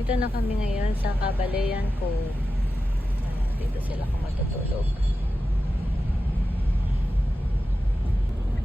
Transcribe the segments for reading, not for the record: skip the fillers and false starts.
Dito na kami ngayon sa Cabalayan Cove. Dito sila kung matutulog.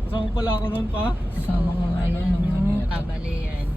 Kasama pala ako noon pa. So, ayan, Cabalayan.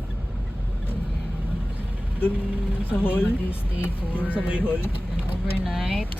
Doon sa hall. Mag-stay for Doon sa may hall. an overnight.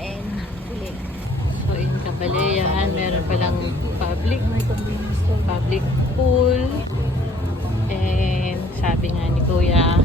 And ulit. So, in Cabalayan, meron palang public pool. And sabi nga ni Kuya,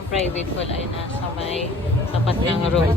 ang private pool ay nasa may tapat ng road.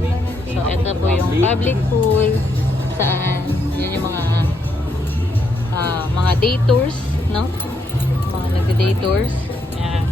So, ito po yung public pool. Saan? Yan yung mga day tours, no? Mga nag-day tours. Yan.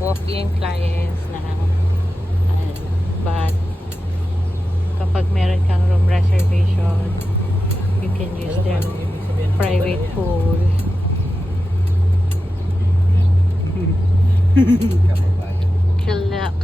Walk-in clients na but kapag meron kang room reservation, you can use their private pool.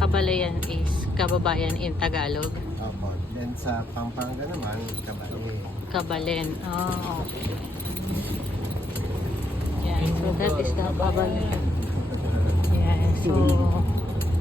Cabalayan is kababayan in Tagalog. Opo. Then sa Pampanga naman, Kabalen. Kabalen. Oh, okay. Yeah, so that is the Cabalayan. Yeah, so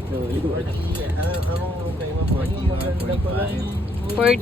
Anong tayo mo? 40 or 45? 40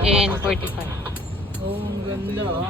and 45. Oh, ang ganda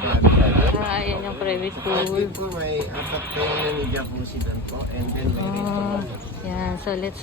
Ayan yung private pool. Private pool, may apat kayo may jacuzzi doon po. And then may restaurant. Yan, so let's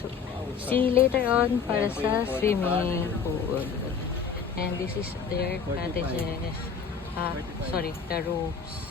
see later on para sa swimming pool. And this is their cottages. Sorry, the rooms.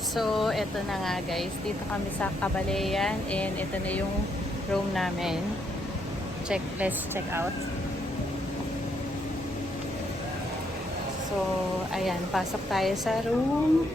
So, eto na nga guys. Dito kami sa Cabalayan and ito na yung room namin. Let's check out. So, ayan, pasok tayo sa room.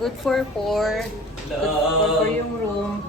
Good for 4. Good for yung room.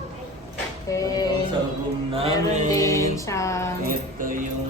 Okay. Sa room Meron din namin. siyang Ito yung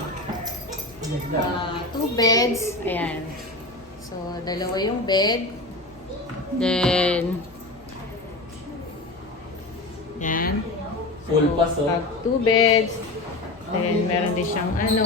2 beds. Ayan. So, dalawa yung bed. Then, yan. full pass, oh. 2 beds. Then, meron din siyang mga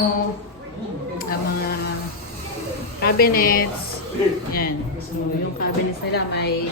cabinets. Yan. So, yung cabinets nila may,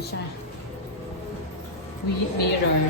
siya, mirror.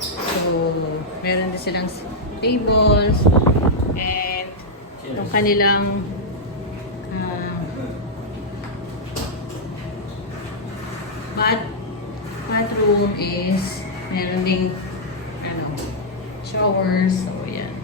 So, meron din silang tables. And, yung kanilang bathroom is meron ding showers. So, yan.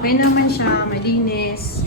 Okay naman siya, malinis,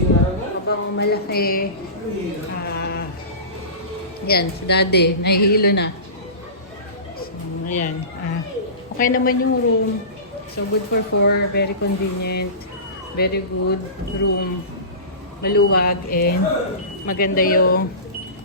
mabango, malaki. Yan, si daddy, nahihilo na. So, ayan. Okay naman yung room. So, good for 4, very convenient, very good room. Maluwag and maganda yung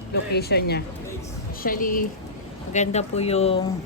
location niya. Actually, maganda po yung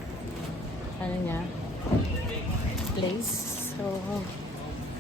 place. So,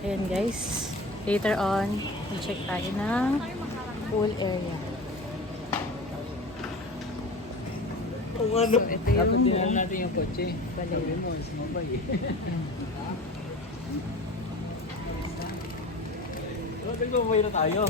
ayan guys. Later on, i-check tayo ng pool area. So, ito yung dapat dinala natin yung kotse. Balayan. Sabi mo, sumabay eh. Nagpapabay na tayo.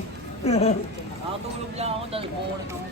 Nakatulog lang ako dahil boring ako.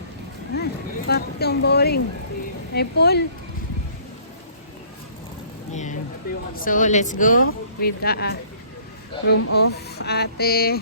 Bakit yung boring? May pool. Ayan. So, let's go with the room of ate.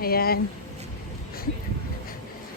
Ayan.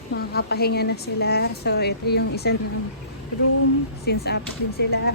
Makakapahinga na sila. So, ito yung isang room. Since apat din sila.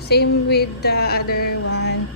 Same with the other one.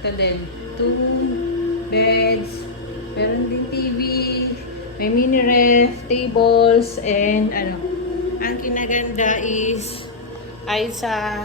Ito din. 2 beds. Meron din TV. May mini ref, tables, and ang kinaganda is ay sa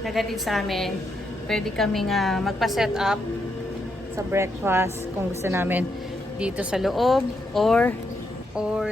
nagatid sa amin, pwede kaming magpa-set up sa breakfast kung gusto namin dito sa loob or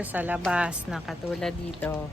sa labas na katulad dito.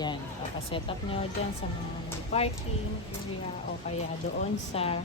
Yan, pa-set up nyo dyan sa mga parking area o kaya doon sa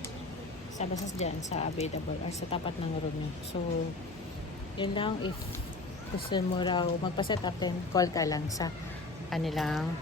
basas dyan sa available or sa tapat ng room nyo. So, yun lang, if gusto mo raw magpa-set up, then call ka lang sa kanilang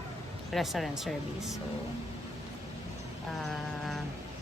restaurant service. So,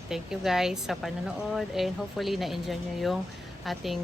thank you guys sa panonood and hopefully na-enjoy nyo yung ating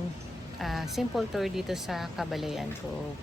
simple tour dito sa Cabalayan Cove.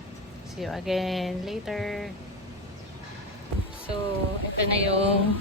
See you again later. So, ito na yung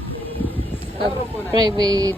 private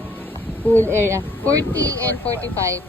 pool area. 40 and 45.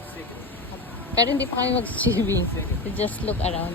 Pero hindi pa kami mag-swimming. We just look around.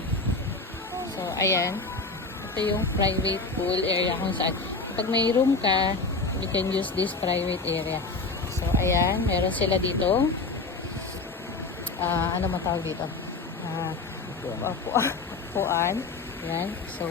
So, ayan. Ito yung private pool area kung saan. Kapag may room ka, you can use this private area. So, ayan. Meron sila dito. Ano matawag dito? Puan. Ayan. So,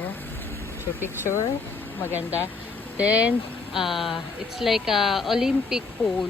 picture. Maganda. Then, it's like a Olympic pool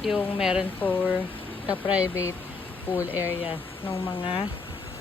yung meron for the private pool area ng mga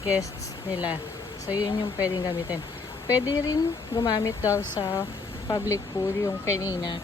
guests nila. So, yun yung pwedeng gamitin. Pwede rin gumamit daw sa public pool yung kanina.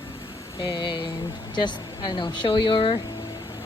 And just, show your,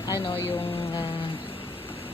yung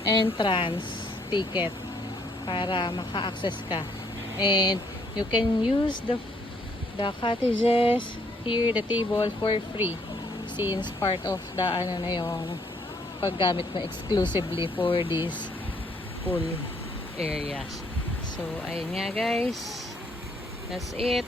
entrance ticket para maka-access ka. And you can use the cottages here, the table for free since part of the na yung paggamit mo exclusively for these pool areas. So ayun nga guys, that's it.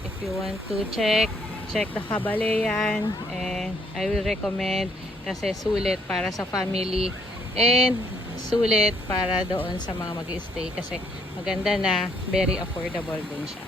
If you want to check the Cabalayan, and I will recommend kasi sulit para sa family and sulit para doon sa mga mag-stay kasi maganda na, very affordable din siya.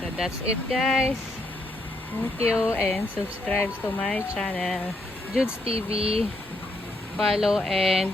So that's it guys. Thank you and subscribe to my channel, Jude's TV. Follow and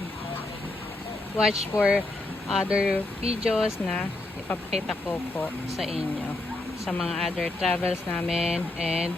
watch for other videos na ipapakita ko po sa inyo sa mga other travels namin, and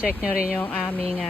check nyo rin yung aming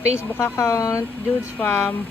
Facebook account, Jude's Farm,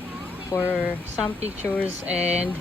for some pictures and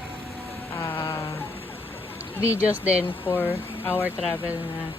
videos din for our travel na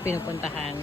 pinupuntahan.